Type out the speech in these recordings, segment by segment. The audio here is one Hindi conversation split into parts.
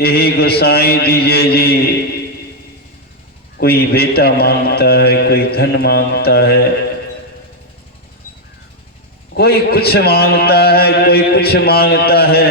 यही गोसाई दीजिए जी। कोई बेटा मांगता है, कोई धन मांगता है, कोई कुछ मांगता है, कोई कुछ मांगता है।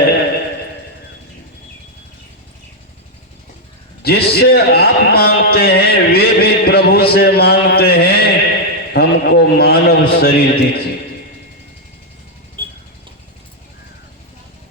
जिससे आप मांगते हैं वे भी प्रभु से मांगते हैं, हमको मानव शरीर दीजिए।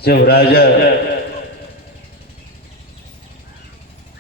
जब राजा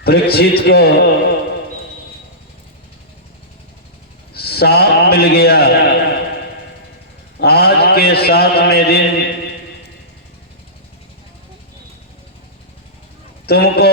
परीक्षित को साप मिल गया, आज के 7वें दिन तुमको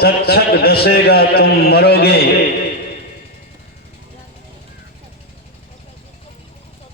तक्षक डसेगा, तुम मरोगे।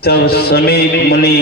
तब समीप मुनि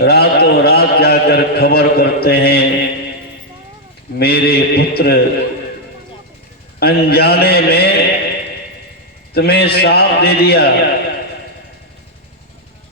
रातों रात जाकर खबर करते हैं, मेरे पुत्र अनजाने में तुम्हें साप दे दिया।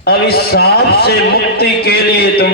अब इस साप से मुक्ति के लिए तुम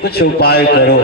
कुछ उपाय करो।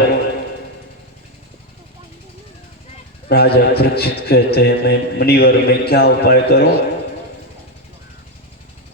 राजा परीक्षित कहते हैं, मैं मुनिवर में क्या उपाय करूं?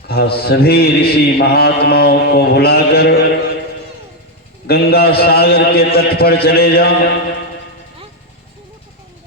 कहा, सभी ऋषि महात्माओं को बुलाकर गंगा सागर के तट पर चले जाओ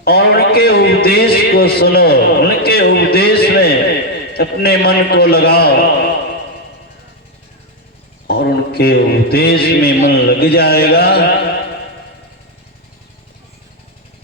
और उनके उपदेश को सुनो। उनके उपदेश में अपने मन को लगाओ और उनके उपदेश में मन लग जाएगा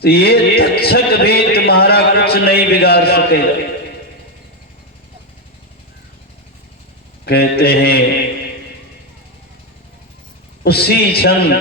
तो ये तक्षक भी तुम्हारा कुछ नहीं बिगाड़ सकेगा। कहते हैं उसी क्षण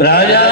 राजा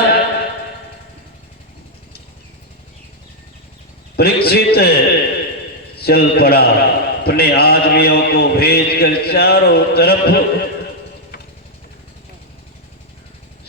परीक्षित चल पड़ा, अपने आदमियों को भेजकर चारों तरफ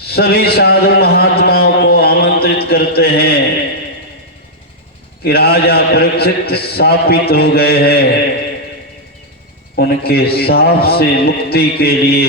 सभी साधु महात्माओं को आमंत्रित करते हैं कि राजा परीक्षित शापित हो गए हैं। उनके शाप से मुक्ति के लिए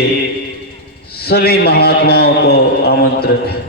सभी महात्माओं को आमंत्रित है।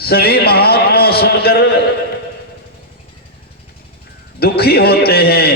सभी महात्मा सुनकर दुखी होते हैं।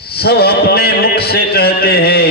सब अपने मुख से कहते हैं,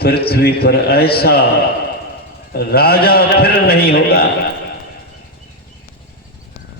पृथ्वी पर ऐसा राजा फिर नहीं होगा,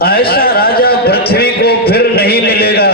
ऐसा राजा पृथ्वी को फिर नहीं मिलेगा।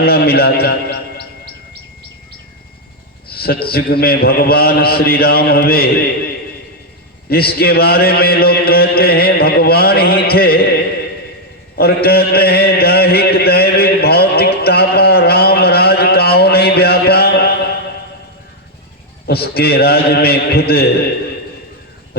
न मिला था। सतयुग में भगवान श्री राम हुए, जिसके बारे में लोग कहते हैं भगवान ही थे और कहते हैं दैहिक दैविक भौतिक तापा राम राज काहो नहीं व्यापा। उसके राज में खुद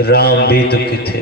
राम भी दुखी थे।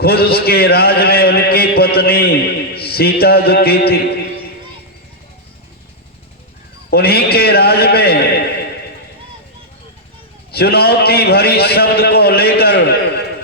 खुद उसके राज में उनकी पत्नी सीता दुखी थी। उन्हीं के राज में चुनौती भरी शब्द को लेकर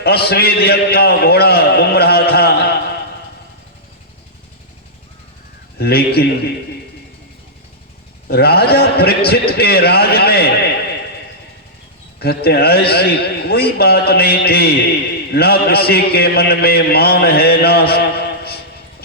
अश्वेत यज्ञ का घोड़ा घूम रहा था। लेकिन राजा परीक्षित के राज में कहते ऐसी कोई बात नहीं थी। ना किसी के मन में मान है, ना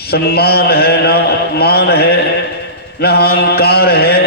सम्मान है, ना अपमान है, ना अहंकार है,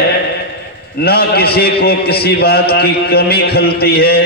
ना किसी को किसी बात की कमी खलती है।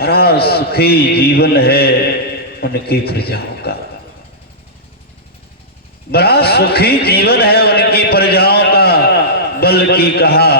बड़ा सुखी जीवन है उनकी प्रजाओं का, बड़ा सुखी जीवन है उनकी प्रजाओं का। बल्कि कहा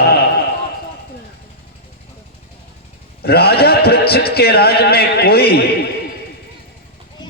राजा परीक्षित के राज में कोई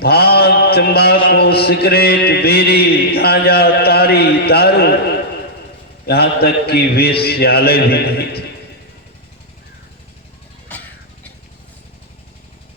भांग तंबाकू सिगरेट बीड़ी गांजा तारी दारू यहां तक कि वेश्यालय भी नहीं थे।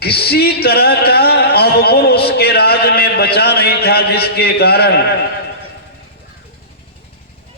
किसी तरह का अवगुण उसके राज में बचा नहीं था, जिसके कारण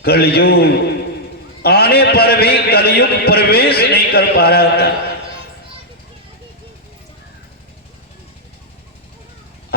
कलयुग आने पर भी कलयुग प्रवेश नहीं कर पा रहा था।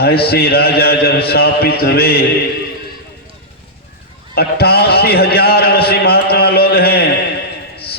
ऐसे राजा जब शापित हुए, 88,000 ऋषि महात्मा लोग हैं,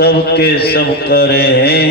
सब के सब कह रहे हैं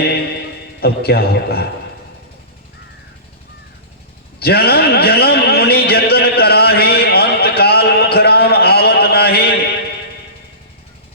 अब क्या होगा। जन्म जन्म मुनि जतन कराही, अंत काल मुख राम आवत नाही।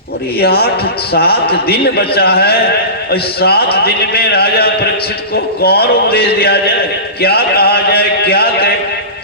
और ये 8-7 दिन बचा है, और 7 दिन में राजा परीक्षित को कौन उपदेश दिया जाए, क्या कहा जाए, क्या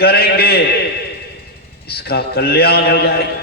करेंगे इसका कल्याण हो जाएगा।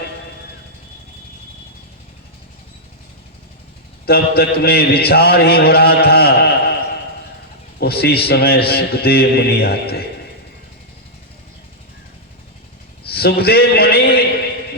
तब तक में विचार ही हो रहा था, उसी समय सुखदेव मुनि आते। सुखदेव मुनि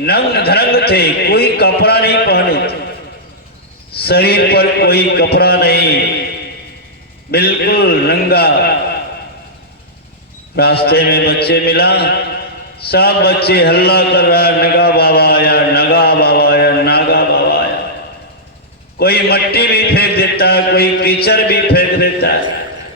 नंग धरंग थे, कोई कपड़ा नहीं पहने थे, शरीर पर कोई कपड़ा नहीं, बिल्कुल नंगा। रास्ते में बच्चे मिला, सब बच्चे हल्ला कर रहा है, नगा बाबा आया, नगा बाबा आया, नागा बाबा आया। कोई मट्टी भी फेंक देता है, कोई कीचड़ भी फेंक देता है,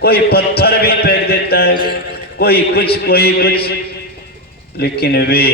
कोई पत्थर भी फेंक देता है, कोई कुछ। लेकिन वे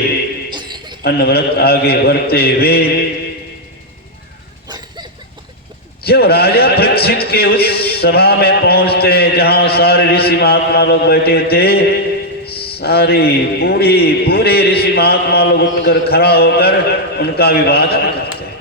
अनवरत आगे बढ़ते हुए जब राजा परीक्षित के उस सभा में पहुंचते हैं जहां सारे ऋषि महात्मा लोग बैठे थे, सारी बूढ़े ऋषि महात्मा लोग उठकर खड़ा होकर उनका अभिवादन करते हैं।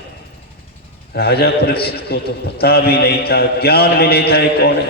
राजा परीक्षित को तो पता भी नहीं था, ज्ञान भी नहीं था ये कौन है।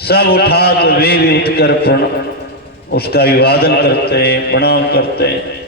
सब उठा तो वे भी उठकर उसका अभिवादन करते हैं, प्रणाम करते हैं।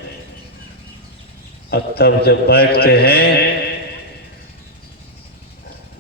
अब तब जब बैठते हैं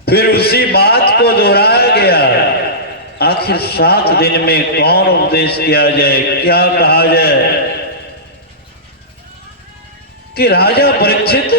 फिर उसी बात को दोहराया गया, आखिर 7 दिन में कौन उपदेश किया जाए, क्या कहा जाए कि राजा परीक्षित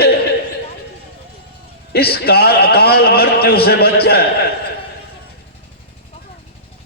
इस अकाल मृत्यु से बच जाए।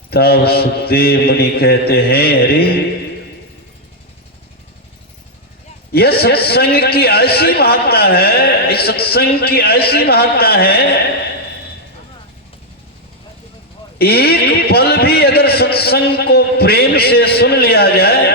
तब सुखदेव मुनि कहते हैं, अरे यह सत्संग की ऐसी महत्ता है, इस सत्संग की ऐसी महत्ता है, एक पल भी अगर सत्संग को प्रेम से सुन लिया जाए,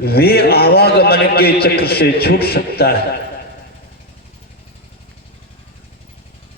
वे आवागमन के चक्र से छूट सकता है।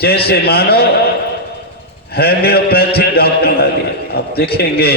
जैसे मानो हेम्योपैथिक डॉक्टर आ गए, आप देखेंगे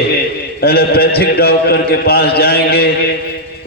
एलोपैथिक डॉक्टर के पास जाएंगे,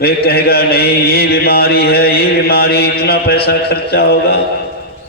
वे कहेगा नहीं ये बीमारी है, ये बीमारी, इतना पैसा खर्चा होगा।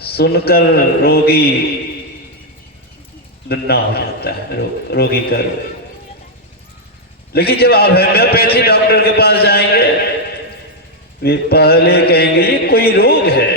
सुनकर रोगी दुन्ना हो जाता है, रोगी का रोग। लेकिन जब आप हेम्योपैथी डॉक्टर के पास जाएंगे, वे पहले कहेंगे ये कोई रोग है।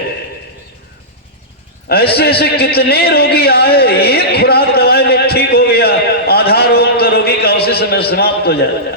ऐसे कितने रोगी आए, एक खुराक दवाई में ठीक हो गया, आधा रोग तो रोगी का उसी समय समाप्त हो जाता है।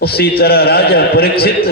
उसी तरह राजा परीक्षित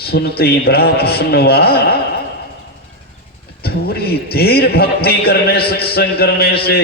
सुनते ही बड़ा प्रसन्न हुआ। थोड़ी देर भक्ति करने, सत्संग करने से,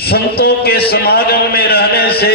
संतों के समागम में रहने से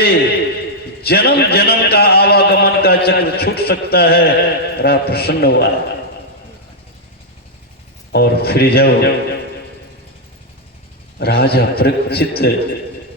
जन्म जन्म का आवागमन का चक्र छूट सकता है। बड़ा प्रसन्न हुआ। और फिर जब राजा परीक्षित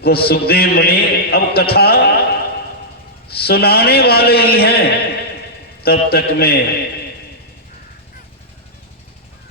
को सुखदेव मुनि अब कथा सुनाने वाले ही हैं, तब तक में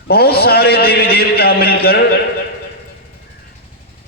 बहुत सारे देवी देवता मिलकर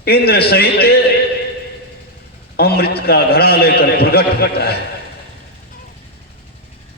इंद्र सहित अमृत का घड़ा लेकर प्रकट होता है।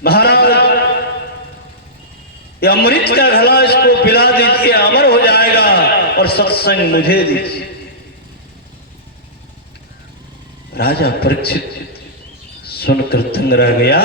महाराज ये अमृत का घड़ा इसको पिला दीजिए, अमर हो जाएगा, और सत्संग मुझे दीजिए। राजा परीक्षित सुनकर दंग रह गया।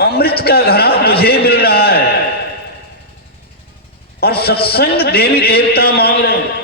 अमृत का घड़ा मुझे मिल रहा है और सत्संग देवी देवता मांग रहे हैं।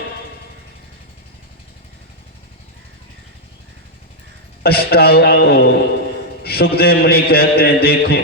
सुखदेव मुनि कहते हैं, देखो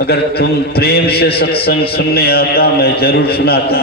अगर तुम प्रेम से सत्संग सुनने आता मैं जरूर सुनाता,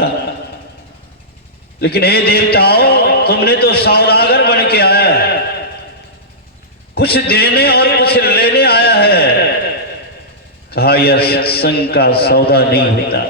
लेकिन हे देवताओं, तुमने तो सौदागर बन के आया है, कुछ देने और कुछ लेने आया है। कहा यह सत्संग का सौदा नहीं होता।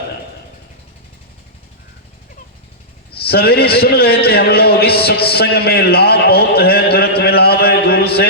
सवेरे सुन रहे थे हम लोग, इस सत्संग में लाभ बहुत है, तुरंत मिलावे गुरु से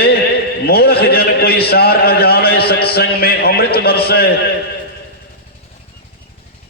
मूर्ख जन कोई सार न जाने, सत्संग में अमृत बरसे।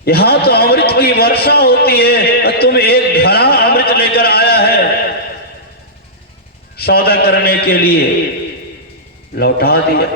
यहां तो अमृत की वर्षा होती है और तुम एक घड़ा अमृत लेकर आया है, सौदा करने के लिए लौटा दिया।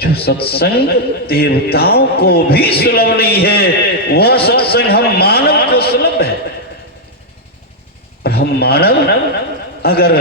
जो सत्संग देवताओं को भी सुलभ नहीं है, वह सत्संग हम मानव को सुलभ है। और हम मानव अगर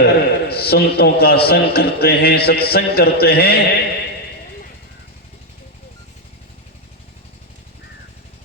संतों का संग करते हैं, सत्संग करते हैं,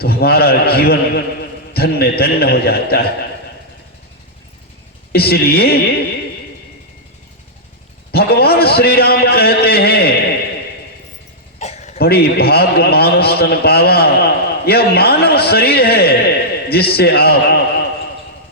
तो हमारा जीवन धन्य धन्य हो जाता है। इसलिए भगवान श्री राम कहते हैं, बड़ी भाग्य मानुष तन पावा। यह मानव शरीर है जिससे आप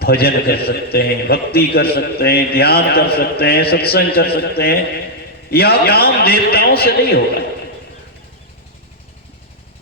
भजन कर सकते हैं, भक्ति कर सकते हैं, ध्यान कर सकते हैं, सत्संग कर सकते हैं। यह काम देवताओं से नहीं होगा,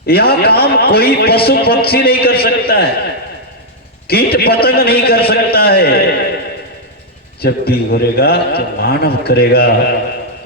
यह काम कोई पशु पक्षी नहीं कर सकता है, कीट पतंग नहीं कर सकता है। जब भी करेगा तो मानव करेगा।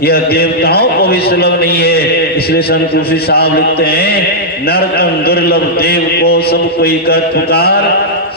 यह देवताओं को भी सुलभ नहीं है। इसलिए संत तुलसी साहब लिखते हैं, नरतम दुर्लभ देव को सब कोई कर पुकार,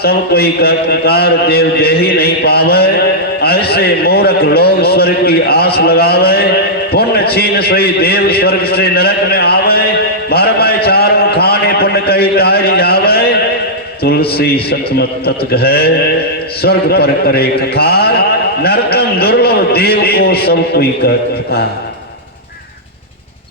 सब कोई कर पुकार देव दे ही नहीं पावे। ऐसे मूर्ख लोग स्वर्ग की आस लगावे, पुण्य छीन सोई देव स्वर्ग से नरक में आवे। भर में चारों खाने पुण्य कई तारी जावे, तुलसी सतमत तत्व है स्वर्ग पर करे कखार। नरतम दुर्लभ देव को सब कोई कर पुकार।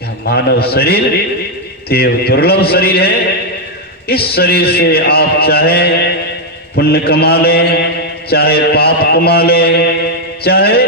यह मानव शरीर देव दुर्लभ शरीर है। इस शरीर से आप चाहे पुण्य कमा लें, चाहे पाप कमा लें, चाहे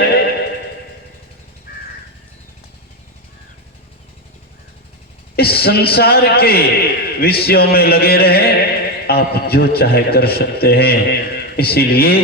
इस संसार के विषयों में लगे रहें, आप जो चाहे कर सकते हैं। इसीलिए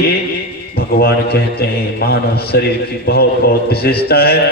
भगवान कहते हैं मानव शरीर की बहुत बहुत विशेषता है।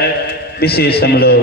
विशेष हम लोग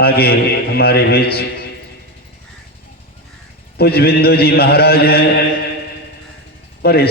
आगे हमारे बीच पूज्य बिंदु जी महाराज हैं, बड़े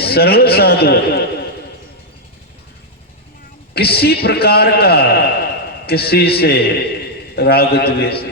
सरल साधु, किसी प्रकार का किसी से राग द्वेष,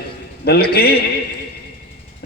बल्कि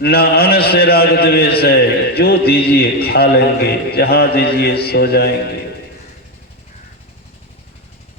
न अन्न से राग द्वेष है। जो दीजिए खा लेंगे, जहां दीजिए सो जाएंगे।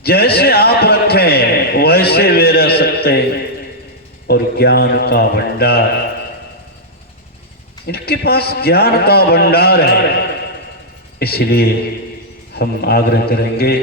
जैसे आप रखें वैसे वे रह सकते हैं। और ज्ञान का भंडार, इनके पास ज्ञान का भंडार है। इसलिए हम आग्रह करेंगे,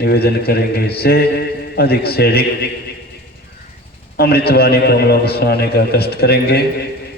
निवेदन करेंगे, इससे अधिक से अधिक अमृतवाणी को हम लोग सुनाने का कष्ट करेंगे।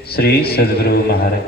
श्री सद्गुरु महाराज।